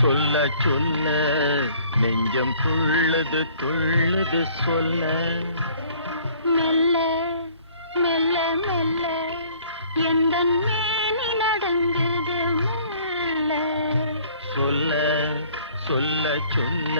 சொல்ல சொல்ல நெஞ்சம் துள்ளுது துள்ளுது சொல்ல. மெல்ல மெல்ல மெல்ல எந்தன் மேனி நடங்குது மெல்ல. சொல்ல சொல்ல சொல்ல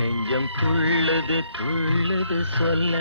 நெஞ்சம் துள்ளுது துள்ளுது சொல்ல.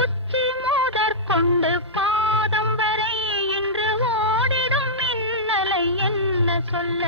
உச்சி மூதற் கொண்டு பாதம் வரை இன்று ஓடிடும் மின்னலை என்ன சொல்ல.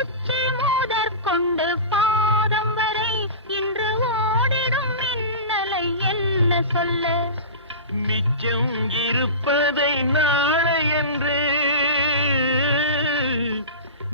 உச்சி மூதற் கொண்டு பாதம் வரை இன்று ஓடிடும் மின்னலை என்ன சொல்ல. மிச்சம் இருப்பதை நாளை என்று,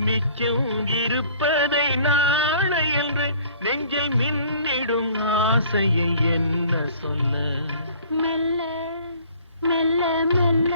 மிச்சம் இருப்பதை நாளை என்று நெஞ்சில் மின்னிடும் ஆசையை என்ன சொல்ல. மெல்ல மெல்ல மெல்ல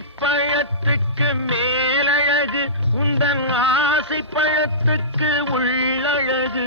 அத்திப்பழத்துக்கு மேலழகு உந்தன் ஆசை பழத்துக்கு உள்ளழகு.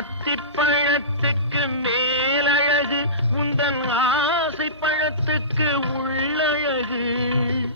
அத்திப்பழத்துக்கு மேலழகு உந்தன் ஆசை பழத்துக்கு உள்ளழகு.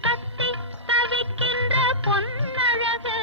கத்தி தவிக்கின்ற பொன்னழகு,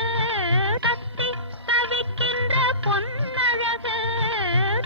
கத்தி தவிக்கின்ற பொன்னழகு,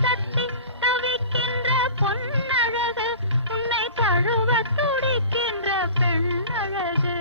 கத்தி தவிக்கின்ற பொன்னழகு, உன்னை தழுவ துடிக்கின்ற பெண்ணழகு.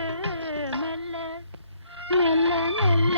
மெல்ல மெல்ல மெல்ல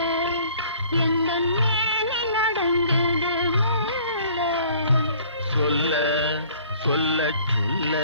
எந்தன் மேனி நடங்குது மெல்ல. சொல்ல சொல்ல சொல்ல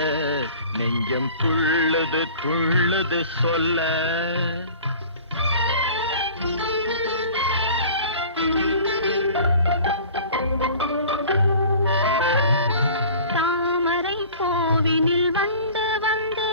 நெஞ்சம் துள்ளுது துள்ளுது சொல்ல. தாமரை கோவினில் வந்து வந்து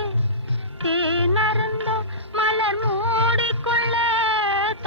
தேனருந்த மலர் மூடிக்கொள்ள.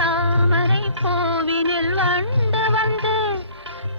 தாமரை கோவினில் வந்து வந்து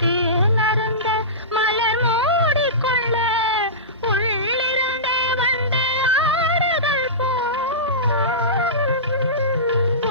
தேனருந்த மலர் மூடிக்கொள்ள. உள்ளிருந்த வண்டு ஆடுதல் போல்,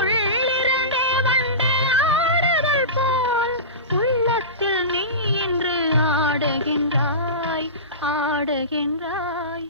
உள்ளிருந்த வண்டு ஆடுதல் போல் உள்ளத்தில் நீ இன்று ஆடுகின்றாய் ஆடுகின்றாய்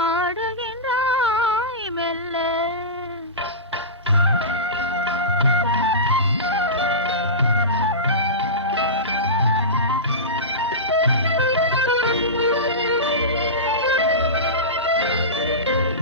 ஆடுகின்றாய் மெல்ல.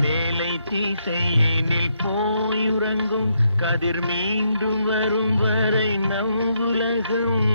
மேலை திசையினில் போயுறங்கும் கதிர் மீண்டும் வரும் வரை நம் உலகம்.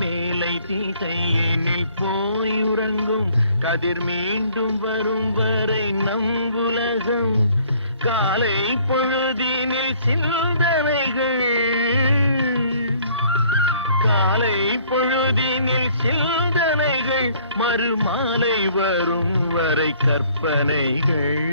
மேலை திசையினில் போயுறங்கும் கதிர் மீண்டும் வரும் வரை நம் உலகம். காலை பொழுதினில் சிந்தனைகள், காலை பொழுதினில் சிந்தனைகள், மறுமாலை வரும் வரை கற்பனைகள்.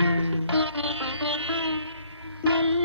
மெல்ல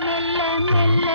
மெல்ல மெல்ல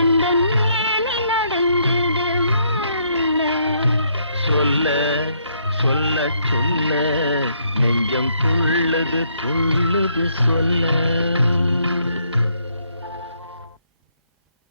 எந்தன் மேனி நடங்குது மெல்ல. சொல்ல சொல்ல சொல்ல நெஞ்சம் துள்ளுது துள்ளுது சொல்ல.